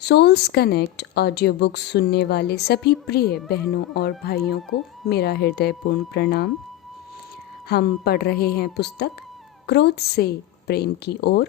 Souls connect audio books सुनने वाले सभी प्रिय बहनों और भाइयों को मेरा हृदयपूर्ण प्रणाम। हम पढ़ रहे हैं पुस्तक क्रोध से प्रेम की ओर।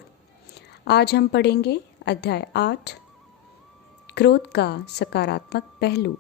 आज हम पढ़ेंगे अध्याय 8, क्रोध का सकारात्मक पहलू,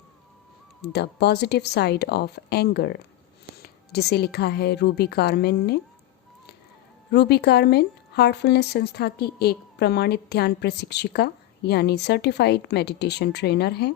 the positive side of anger, जिसे लिखा है रूबी कार्मेन ने। रूबी कार्मेन हार्टफुलनेस संस्था की एक प्रमाणित ध्यान प्रशिक्षिका यानी सर्टिफाइड मेडिटेशन ट्रेनर हैं।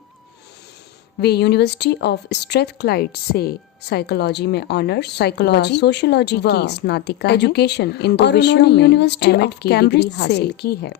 वे यूनिवर्सिटी ऑफ स्ट्रेथक्लाइड से साइकोलॉजी में ऑनर्स, साइकोलॉजी, सोशियोलॉजी की स्नातिका, एजुकेशन इन दो विषयों में यूनिवर्सिटी ऑफ कैम्ब्रिज हासिल की है।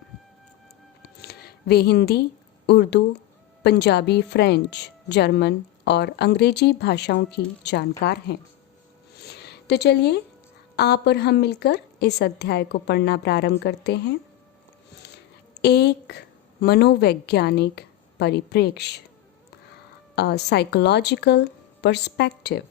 वे हिंदी, उर्दू, पंजाबी, फ्रेंच, जर्मन और अंग्रेजी भाषाओं की जानकार हैं। तो चलिए आप और हम मिलकर इस अध्याय को पढ़ना प्रारंभ करते हैं। एक मनोवैज्ञानिक परिप्रेक्ष्य, अ साइकोलॉजिकल पर्सपेक्टिव।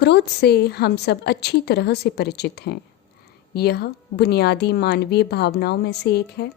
क्रोध से हम सब अच्छी तरह से परिचित हैं। यह बुनियादी मानवीय भावनाओं में से एक है।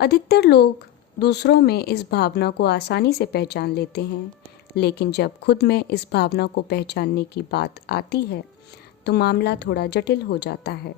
अधिकतर लोग दूसरों में इस भावना को आसानी से पहचान लेते हैं, लेकिन जब खुद में इस भावना को पहचानने की बात आती है तो मामला थोड़ा जटिल हो जाता है।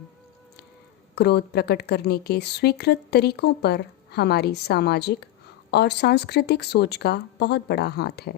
क्रोध प्रकट करने के स्वीकृत तरीकों पर हमारी सामाजिक और सांस्कृतिक सोच का बहुत बड़ा हाथ है।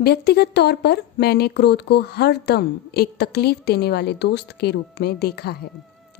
व्यक्तिगत तौर पर मैंने क्रोध को हर दम एक तकलीफ देने वाले दोस्त के रूप में देखा है,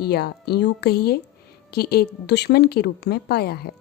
या यूँ कहिए कि एक दुश्मन के रूप में पाया है।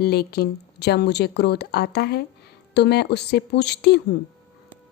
लेकिन जब मुझे क्रोध आता है तो मैं उससे पूछती हूँ,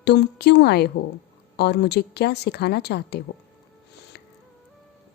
तुम क्यों आए हो और मुझे क्या सिखाना चाहते हो?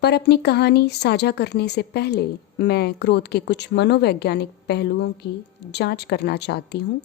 पर अपनी कहानी साझा करने से पहले मैं क्रोध के कुछ मनोवैज्ञानिक पहलुओं की जांच करना चाहती हूँ,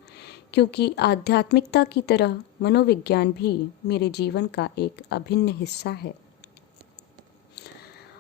क्योंकि आध्यात्मिकता की तरह मनोविज्ञान भी मेरे जीवन का एक अभिन्न हिस्सा है।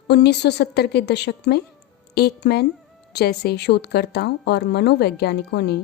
1970 के दशक में एकमैन जैसे शोधकर्ताओं और मनोवैज्ञानिकों ने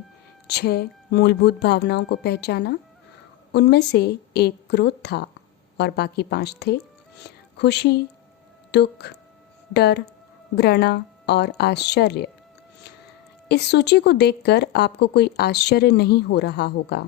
6 मूलभूत भावनाओं को पहचाना। उनमें से एक क्रोध था और बाकी 5 थे: खुशी, दुख, डर, घृणा और आश्चर्य। इस सूची को देखकर आपको कोई आश्चर्य नहीं हो रहा होगा।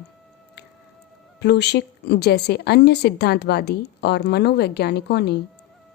प्लूशिक जैसे अन्य सिद्धांतवादी और मनोवैज्ञानिकों ने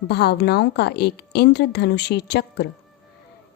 भावनाओं का एक इंद्रधनुषी चक्र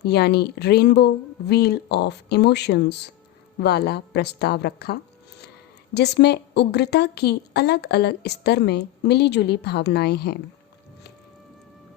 यानी रेनबो व्हील ऑफ इमोशंस वाला प्रस्ताव रखा, जिसमें उग्रता की अलग अलग स्तर में मिलीजुली भावनाएं हैं।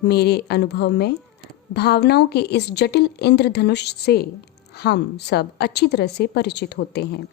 मेरे अनुभव में भावनाओं के इस जटिल इंद्रधनुष से हम सब अच्छी तरह से परिचित होते हैं,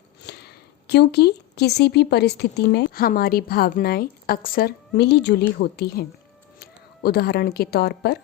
क्योंकि किसी भी परिस्थिति में हमारी भावनाएं अक्सर मिलीजुली होती हैं। उदाहरण के तौर पर,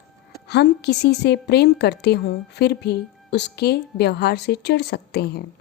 हम किसी से प्रेम करते हों फिर भी उसके व्यवहार से चिढ़ सकते हैं।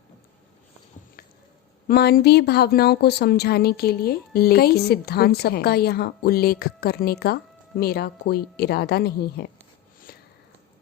मानवीय भावनाओं को समझाने के लिए कई सिद्धांत सबका यहाँ उल्लेख करने का मेरा कोई इरादा नहीं है।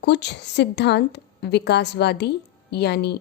कुछ सिद्धांत विकासवादी यानी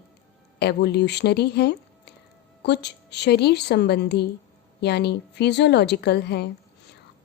एवोल्यूशनरी हैं, कुछ शरीर संबंधी यानी फिजियोलॉजिकल हैं,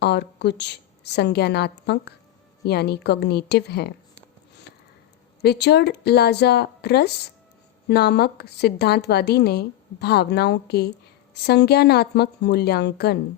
और कुछ संज्ञानात्मक यानी कॉग्निटिव हैं। रिचर्ड लाज़ारस नामक सिद्धांतवादी ने भावनाओं के संज्ञानात्मक मूल्यांकन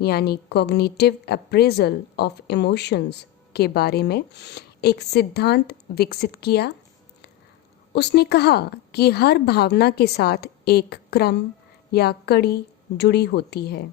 यानी कॉग्निटिव अप्रेजल ऑफ इमोशंस के बारे में एक सिद्धांत विकसित किया। उसने कहा कि हर भावना के साथ एक क्रम या कड़ी जुड़ी होती है।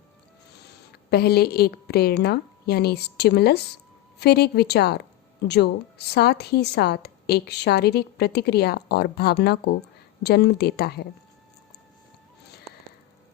पहले एक प्रेरणा यानी स्टिमुलस, फिर एक विचार जो साथ ही साथ एक शारीरिक प्रतिक्रिया और भावना को जन्म देता है।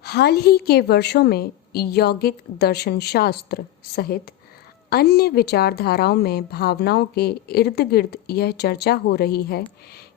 हाल ही के वर्षों में यौगिक दर्शन शास्त्र सहित अन्य विचारधाराओं में भावनाओं के इर्द गिर्द यह चर्चा हो रही है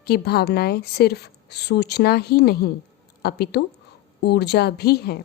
कि भावनाएं सिर्फ सूचना ही नहीं अपितु ऊर्जा भी हैं।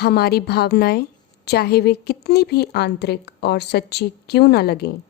हमारी भावनाएं, चाहे वे कितनी भी आंतरिक और सच्ची क्यों न लगें,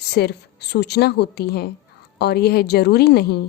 सिर्फ सूचना होती हैं, और यह जरूरी नहीं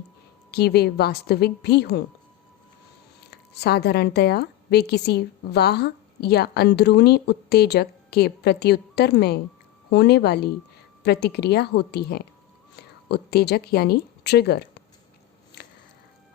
कि वे वास्तविक भी हों। साधारणतया वे किसी वाह या अंदरूनी उत्तेजक के प्रत्युत्तर में होने वाली प्रतिक्रिया होती है। उत्तेजक यानी ट्रिगर।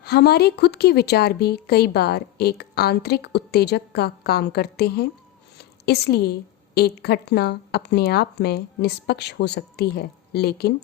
हमारे खुद के विचार भी कई बार एक आंतरिक उत्तेजक का काम करते हैं। इसलिए एक घटना अपने आप में निष्पक्ष हो सकती है, लेकिन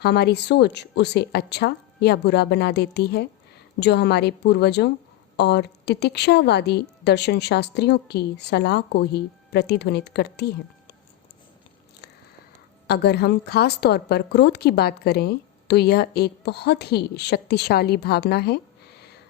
हमारी सोच उसे अच्छा या बुरा बना देती है, जो हमारे पूर्वजों और तितिक्षावादी दर्शनशास्त्रियों की सलाह को ही प्रतिध्वनित करती है। अगर हम खास तौर पर क्रोध की बात करें तो यह एक बहुत ही शक्तिशाली भावना है,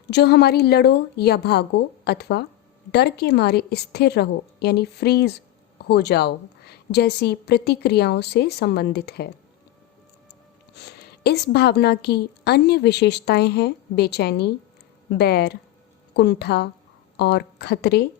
जो हमारी लड़ो या भागो अथवा डर के मारे स्थिर रहो यानी फ्रीज हो जाओ जैसी प्रतिक्रियाओं से संबंधित है। इस भावना की अन्य विशेषताएं हैं बेचैनी, बैर, कुंठा और खतरे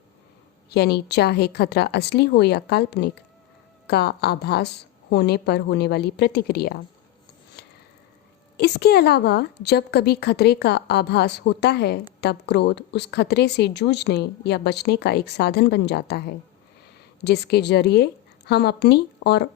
यानी चाहे खतरा असली हो या काल्पनिक का आभास होने पर होने वाली प्रतिक्रिया। इसके अलावा जब कभी खतरे का आभास होता है तब क्रोध उस खतरे से जूझने या बचने का एक साधन बन जाता है, जिसके जरिए हम अपनी और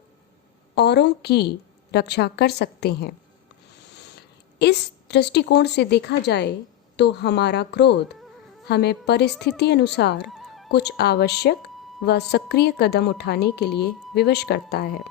औरों की रक्षा कर सकते हैं। इस दृष्टिकोण से देखा जाए तो हमारा क्रोध हमें परिस्थिति अनुसार कुछ आवश्यक व सक्रिय कदम उठाने के लिए विवश करता है।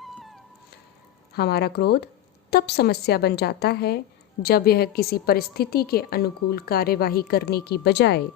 हमारा क्रोध तब समस्या बन जाता है जब यह किसी परिस्थिति के अनुकूल कार्यवाही करने की बजाय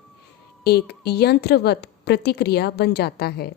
एक यंत्रवत प्रतिक्रिया बन जाता है।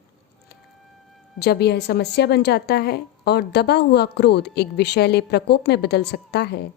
जब यह समस्या बन जाता है और दबा हुआ क्रोध एक विषैले प्रकोप में बदल सकता है,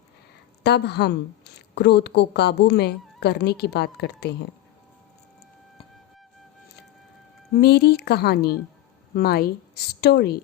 तब हम क्रोध को काबू में करने की बात करते हैं। मेरी कहानी, माई स्टोरी।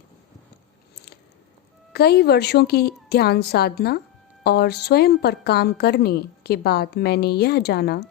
कई वर्षों की ध्यान साधना और स्वयं पर काम करने के बाद मैंने यह जाना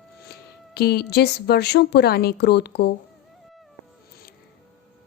कि जिस वर्षों पुराने क्रोध को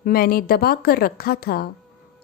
मैंने दबा कर रखा था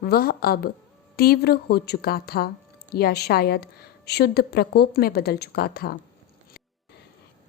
वह अब तीव्र हो चुका था या शायद शुद्ध प्रकोप में बदल चुका था।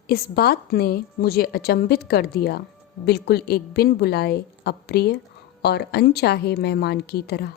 इस बात ने मुझे अचंभित कर दिया, बिल्कुल एक बिन बुलाए अप्रिय और अनचाहे मेहमान की तरह।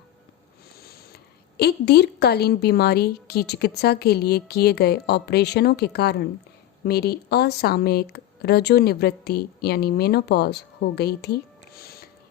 एक दीर्घकालीन बीमारी की चिकित्सा के लिए किए गए ऑपरेशनों के कारण मेरी असामयिक रजोनिवृत्ति यानी मेनोपॉज हो गई थी।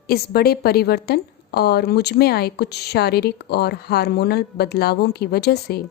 इस बड़े परिवर्तन और मुझ में आए कुछ शारीरिक और हार्मोनल बदलावों की वजह से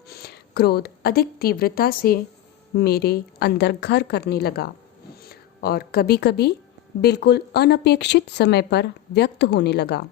क्रोध अधिक तीव्रता से मेरे अंदर घर करने लगा और कभी-कभी बिल्कुल अनपेक्षित समय पर व्यक्त होने लगा।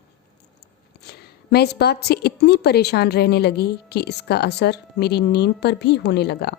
मैं इस बात से इतनी परेशान रहने लगी कि इसका असर मेरी नींद पर भी होने लगा।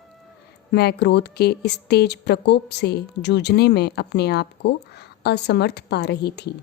मैं क्रोध के इस तेज प्रकोप से जूझने में अपने आप को असमर्थ पा रही थी।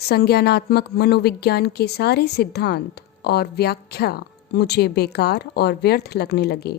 संज्ञानात्मक मनोविज्ञान के सारे सिद्धांत और व्याख्या मुझे बेकार और व्यर्थ लगने लगे,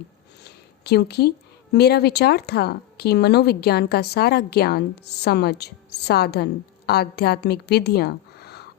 क्योंकि मेरा विचार था कि मनोविज्ञान का सारा ज्ञान, समझ, साधन, आध्यात्मिक विधियाँ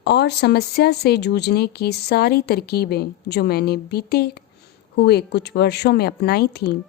और समस्या से जूझने की सारी तरकीबें जो मैंने बीते हुए कुछ वर्षों में अपनाई थीं,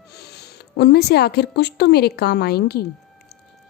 उनमें से आखिर कुछ तो मेरे काम आएंगी।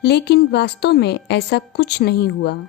लेकिन वास्तव में ऐसा कुछ नहीं हुआ।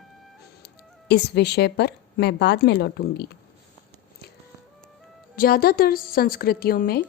इस विषय पर मैं बाद में लौटूंगी। ज़्यादातर संस्कृतियों में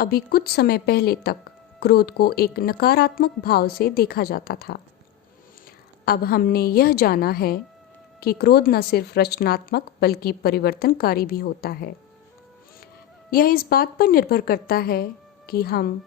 अभी कुछ समय पहले तक क्रोध को एक नकारात्मक भाव से देखा जाता था। अब हमने यह जाना है कि क्रोध न सिर्फ रचनात्मक बल्कि परिवर्तनकारी भी होता है। यह इस बात पर निर्भर करता है कि हम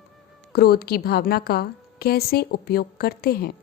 क्रोध की भावना का कैसे उपयोग करते हैं।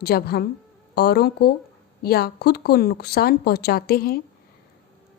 जब हम औरों को या खुद को नुकसान पहुंचाते हैं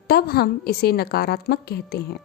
तब हम इसे नकारात्मक कहते हैं,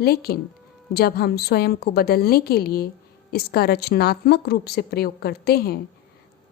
लेकिन जब हम स्वयं को बदलने के लिए इसका रचनात्मक रूप से प्रयोग करते हैं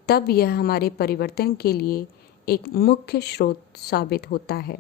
तब यह हमारे परिवर्तन के लिए एक मुख्य स्रोत साबित होता है।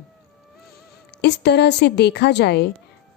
इस तरह से देखा जाए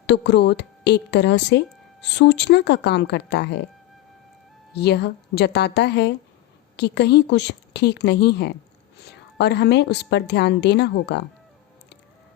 तो क्रोध एक तरह से सूचना का काम करता है। यह जताता है कि कहीं कुछ ठीक नहीं है और हमें उस पर ध्यान देना होगा।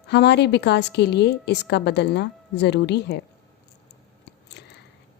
हमारे विकास के लिए इसका बदलना ज़रूरी है।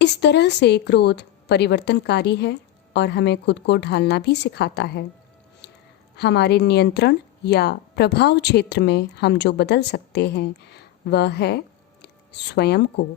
इस तरह से क्रोध परिवर्तनकारी है और हमें खुद को ढालना भी सिखाता है। हमारे नियंत्रण या प्रभाव क्षेत्र में हम जो बदल सकते हैं वह है स्वयं को।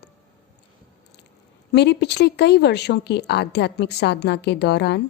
मेरे पिछले कई वर्षों की आध्यात्मिक साधना के दौरान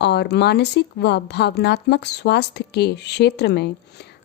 और मानसिक व भावनात्मक स्वास्थ्य के क्षेत्र में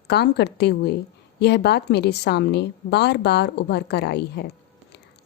काम करते हुए यह बात मेरे सामने बार बार उभर कर आई है।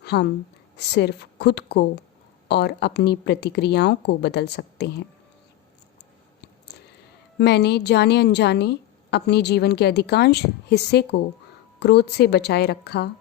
हम सिर्फ खुद को और अपनी प्रतिक्रियाओं को बदल सकते हैं। मैंने जाने अनजाने अपने जीवन के अधिकांश हिस्से को क्रोध से बचाए रखा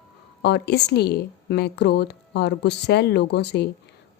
और इसलिए मैं क्रोध और गुस्सैल लोगों से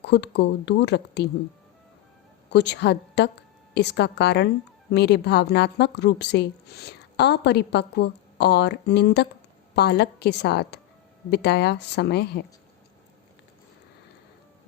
खुद को दूर रखती हूँ। कुछ हद तक इसका कारण मेरे भावनात्मक रूप से अपरिपक्व और निंदक पालक के साथ बिताया समय है।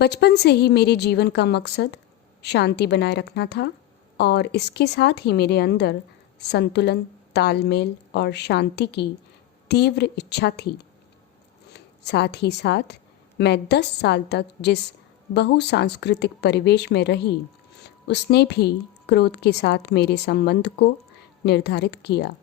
बचपन से ही मेरे जीवन का मकसद शांति बनाए रखना था और इसके साथ ही मेरे अंदर संतुलन, तालमेल और शांति की तीव्र इच्छा थी। साथ ही साथ मैं 10 साल तक जिस बहुसांस्कृतिक परिवेश में रही उसने भी क्रोध के साथ मेरे संबंध को निर्धारित किया।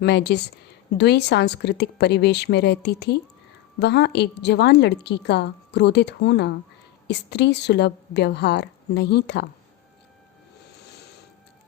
मैं जिस द्विसांस्कृतिक परिवेश में रहती थी वहाँ एक जवान लड़की का क्रोधित होना स्त्री सुलभ व्यवहार नहीं था।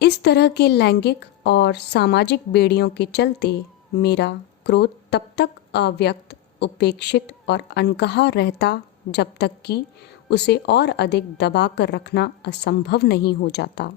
इस तरह के लैंगिक और सामाजिक बेड़ियों के चलते मेरा क्रोध तब तक अव्यक्त, उपेक्षित और अनकहा रहता जब तक कि उसे और अधिक दबा कर रखना असंभव नहीं हो जाता।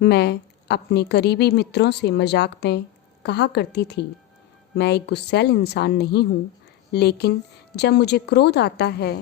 मैं अपने करीबी मित्रों से मजाक में कहा करती थी, मैं एक गुस्सैल इंसान नहीं हूँ, लेकिन जब मुझे क्रोध आता है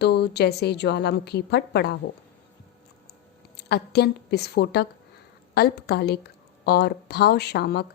तो जैसे ज्वालामुखी फट पड़ा हो। अत्यंत विस्फोटक, अल्पकालिक और भावशामक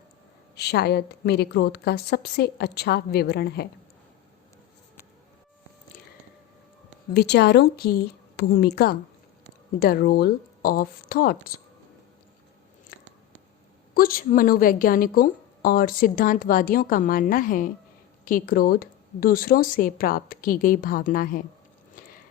शायद मेरे क्रोध का सबसे अच्छा विवरण है। विचारों की भूमिका, द रोल ऑफ थॉट्स। कुछ मनोवैज्ञानिकों और सिद्धांतवादियों का मानना है कि क्रोध दूसरों से प्राप्त की गई भावना है।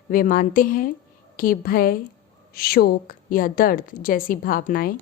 वे मानते हैं कि भय, शोक या दर्द जैसी भावनाएं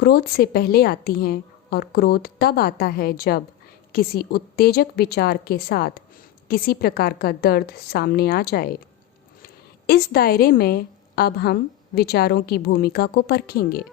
क्रोध से पहले आती हैं और क्रोध तब आता है जब किसी उत्तेजक विचार के साथ किसी प्रकार का दर्द सामने आ जाए। इस दायरे में अब हम विचारों की भूमिका को परखेंगे।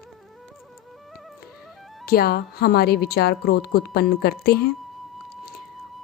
क्या हमारे विचार क्रोध को उत्पन्न करते हैं?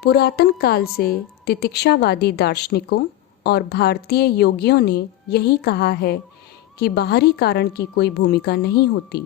पुरातन काल से तितिक्षावादी दार्शनिकों और भारतीय योगियों ने यही कहा है कि बाहरी कारण की कोई भूमिका नहीं होती,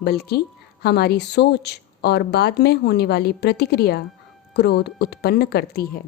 बल्कि हमारी सोच और बाद में होने वाली प्रतिक्रिया क्रोध उत्पन्न करती है।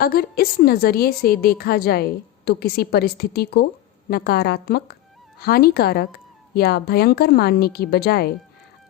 अगर इस नज़रिए से देखा जाए तो किसी परिस्थिति को नकारात्मक, हानिकारक या भयंकर मानने की बजाय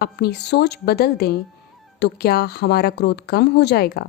अपनी सोच बदल दें तो क्या हमारा क्रोध कम हो जाएगा?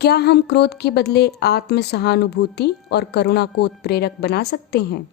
क्या हम क्रोध के बदले आत्म सहानुभूति और करुणा को उत्प्रेरक बना सकते हैं?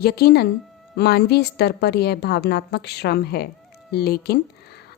यकीनन मानवीय स्तर पर यह भावनात्मक श्रम है, लेकिन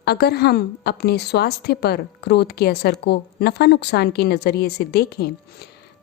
अगर हम अपने स्वास्थ्य पर क्रोध के असर को नफ़ा नुकसान के नज़रिए से देखें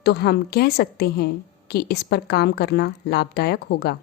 तो हम कह सकते हैं कि इस पर काम करना लाभदायक होगा।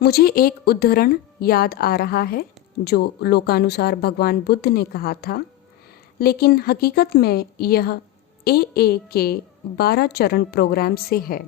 मुझे एक उदाहरण याद आ रहा है जो लोकानुसार भगवान बुद्ध ने कहा था, लेकिन हकीकत में यह AA के 12 चरण प्रोग्राम से है।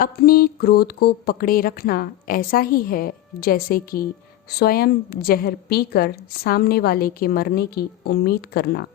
अपने क्रोध को पकड़े रखना ऐसा ही है जैसे कि स्वयं जहर पीकर सामने वाले के मरने की उम्मीद करना।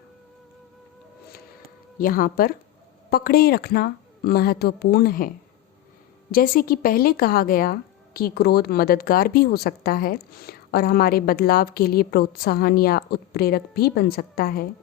यहाँ पर पकड़े रखना महत्वपूर्ण है। जैसे कि पहले कहा गया कि क्रोध मददगार भी हो सकता है और हमारे बदलाव के लिए प्रोत्साहन या उत्प्रेरक भी बन सकता है।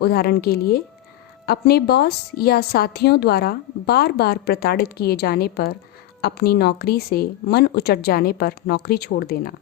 उदाहरण के लिए, अपने बॉस या साथियों द्वारा बार बार प्रताड़ित किए जाने पर अपनी नौकरी से मन उचट जाने पर नौकरी छोड़ देना।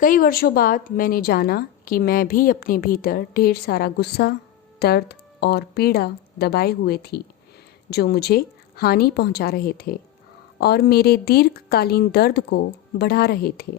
कई वर्षों बाद मैंने जाना कि मैं भी अपने भीतर ढेर सारा गुस्सा, दर्द और पीड़ा दबाए हुए थी जो मुझे हानि पहुंचा रहे थे और मेरे दीर्घकालीन दर्द को बढ़ा रहे थे।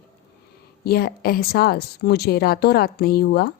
यह एहसास मुझे रातों रात नहीं हुआ,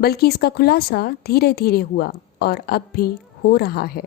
बल्कि इसका खुलासा धीरे धीरे हुआ और अब भी हो रहा है।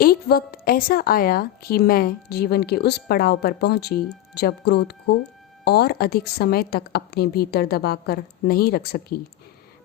एक वक्त ऐसा आया कि मैं जीवन के उस पड़ाव पर पहुंची जब क्रोध को और अधिक समय तक अपने भीतर दबाकर नहीं रख सकी।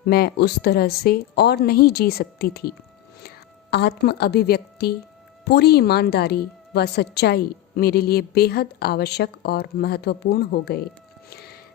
मैं उस तरह से और नहीं जी सकती थी। आत्म अभिव्यक्ति, पूरी ईमानदारी व सच्चाई मेरे लिए बेहद आवश्यक और महत्वपूर्ण हो गए।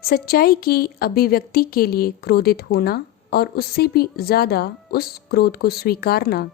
सच्चाई की अभिव्यक्ति के लिए क्रोधित होना और उससे भी ज़्यादा उस क्रोध को स्वीकारना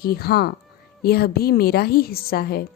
कि हाँ, यह भी मेरा ही हिस्सा है,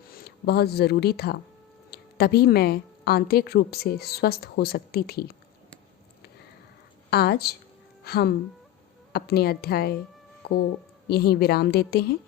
बहुत ज़रूरी था। तभी मैं आंतरिक रूप से स्वस्थ हो सकती थी। आज हम अपने अध्याय को यहीं विराम देते हैं।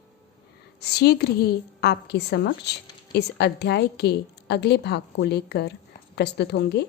शीघ्र ही आपके समक्ष इस अध्याय के अगले भाग को लेकर प्रस्तुत होंगे।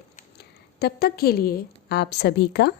तब तक के लिए आप सभी का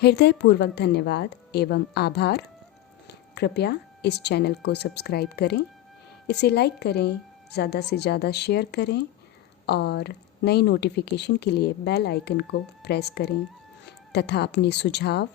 हृदयपूर्वक धन्यवाद एवं आभार। कृपया इस चैनल को सब्सक्राइब करें, इसे लाइक करें, ज़्यादा से ज़्यादा शेयर करें और नई नोटिफिकेशन के लिए बेल आइकन को प्रेस करें तथा अपने सुझाव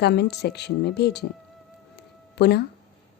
कमेंट सेक्शन में भेजें। पुनः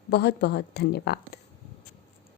बहुत बहुत धन्यवाद।